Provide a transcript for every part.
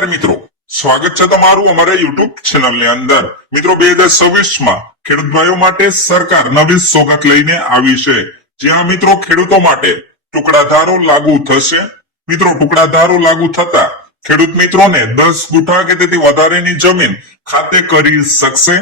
નમસ્કાર મિત્રો, સ્વાગત છે તમારું અમારા યુટ્યુબ ચેનલની અંદર। મિત્રો 2026 માં ખેડૂત ભાઈઓ માટે સરકાર નવી સોગાત લઈને આવી છે, જ્યાં મિત્રો ખેડૂતો માટે ટુકડાધારો લાગુ થશે। મિત્રો ટુકડાધારો લાગુ થતા ખેડૂત મિત્રોને 10 ગુઠા કે તેથી વધારેની જમીન ખાતે કરી શકશે।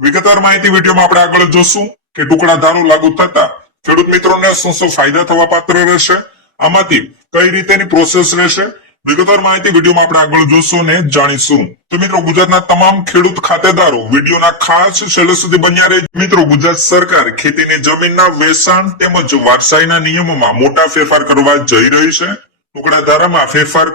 વિગતવાર માહિતી વિડીયોમાં આપણે આગળ જોશું કે ટુકડાધારો લાગુ થતા ખેડૂત મિત્રોને શું શું ફાયદા થવા પાત્ર રહેશે, આમાંથી કઈ રીતેની પ્રોસેસ રહેશે, વિગતવાર માહિતી વિડીયોમાં આપણે આગળ જોશું ને જાણીશું। તો મિત્રો ગુજરાતના તમામ ખેડૂત ખાતેદારો વિડીયોના ખાસ છેલ્લે સુધી બન્યા રહે। મિત્રો ગુજરાત સરકાર ખેતીની જમીનના વેચાણ તેમજ વારસાઈના નિયમોમાં મોટા ફેરફાર કરવા જઈ રહી છે। ટુકડાધારામાં ફેરફાર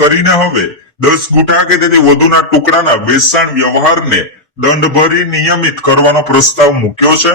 કરીને હવે 10 ગુઠા કે તેથી વધુના ટુકડાના વેચાણ વ્યવહારને દંડ ભરી નિયમિત કરવાનો પ્રસ્તાવ મૂક્યો છે।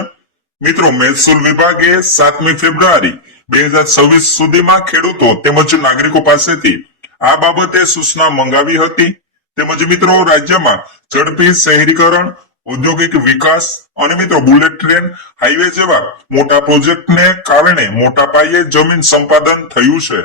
મિત્રો મહેસૂલ વિભાગે 7મી ફેબ્રુઆરી 2026 સુધીમાં ખેડૂતો તેમજ નાગરિકો પાસેથી આ બાબતે સૂચના મંગાવી હતી। તેમજ મિત્રો રાજ્યમાં ઝડપી શહેરીકરણ, ઔદ્યોગિક વિકાસ અને મિત્રો બુલેટ ટ્રેન, હાઈવે જેવા મોટા પ્રોજેક્ટને કારણે મોટા પાયે જમીન સંપાદન થયું છે,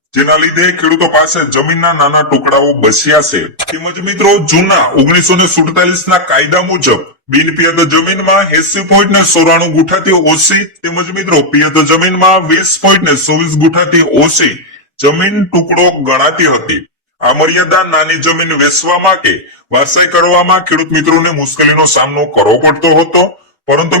જેના લીધે ખેડૂતો પાસે જમીનના નાના ટુકડાઓ બચ્યા છે। તેમજ મિત્રો જૂના 1947 ના કાયદા મુજબ બિનપિયત જમીનમાં 80.94 ગુઠાથી ઓછી તેમજ મિત્રો પિયત જમીનમાં 20.24 ગુઠાથી ઓછી જમીન ટુકડો ગણાતી હતી। આ મર્યાદા નાની જમીન વેચવામાં કે વારસાઈ કરવામાં ખેડૂત મિત્રોને મુશ્કેલીનો સામનો કરવો પડતો હતો, પરંતુ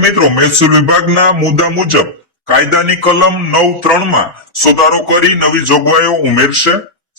મિત્રો મહેસૂલ વિભાગના મુદ્દા મુજબ કાયદાની કલમ 9(3) માં સુધારો કરી નવી જોગવાઈઓ ઉમેરશે।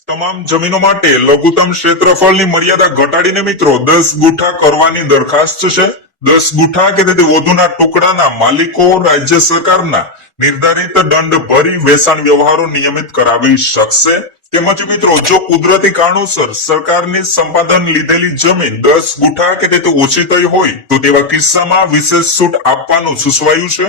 તમામ જમીનો માટે લઘુત્તમ ક્ષેત્રફળની મર્યાદા ઘટાડીને મિત્રો 10 ગુઠા કરવાની દરખાસ્ત છે। 10 ગુઠા કે તેથી વધુના ટુકડાના માલિકો રાજ્ય સરકારના નિર્ધારિત દંડ ભરી વેચાણ વ્યવહારો નિયમિત કરાવી શકશે। તેમજ મિત્રો જો કુદરતી કારણોસર સરકારની સંપાદન લીધેલી જમીન 10 ગુઠા કે તેથી ઓછી થઈ હોય તો તેવા કિસ્સામાં વિશેષ છૂટ આપવાનું સૂચવાયું છે।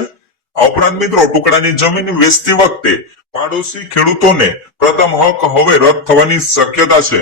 આ ઉપરાંત મિત્રો ટુકડાની જમીન વેચતી વખતે પાડોશી ખેડૂતોને પ્રથમ હક હવે રદ થવાની શક્યતા છે,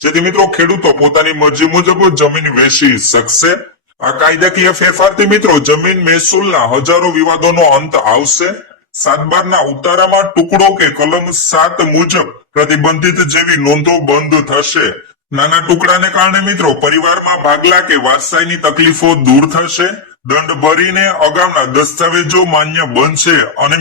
જેથી મિત્રો ખેડૂતો પોતાની મરજી મુજબ જમીન વેચી શકશે। આ કાયદાકીય ફેરફારથી મિત્રો જમીન મહેસૂલના હજારો વિવાદોનો અંત આવશે। 7/12 ઉતારામાં ટુકડો કે કલમ 7 મુજબ પ્રતિબંધિત જેવી નોંધો બંધ થશે। નાના ટુકડાને કારણે મિત્રો પરિવારમાં ભાગલા કે વારસાઈની તકલીફો દૂર થશે। દંડ ભરીને અગાઉના દસ્તાવેજો માન્ય બનશે અને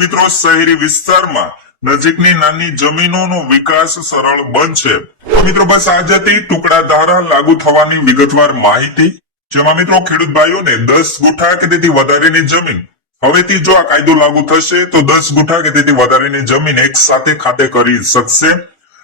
મિત્રો શહેરી વિસ્તારમાં નજીકની નાની જમીનોનો વિકાસ સરળ બનશે। તો મિત્રો બસ આજ હતી ટુકડા ધારા લાગુ થવાની વિગતવાર માહિતી, જેમાં મિત્રો ખેડૂત ભાઈઓને 10 ગુઠા કે તેથી વધારેની જમીન હવેથી જો આ કાયદો લાગુ થશે તો 10 ગુઠા કે તેથી વધારેની જમીન એક સાથે ખાતે કરી શકશે।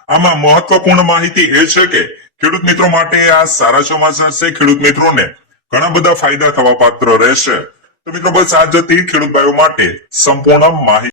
આમાં મહત્વપૂર્ણ માહિતી એ છે કે ખેડૂત મિત્રો માટે આ સારા સમાચાર છે। ખેડૂત મિત્રોને ઘણા બધા ફાયદા થવા પાત્ર રહેશે। તો મિત્રો બસ આજ હતી ખેડૂત ભાઈઓ માટે સંપૂર્ણ માહિતી।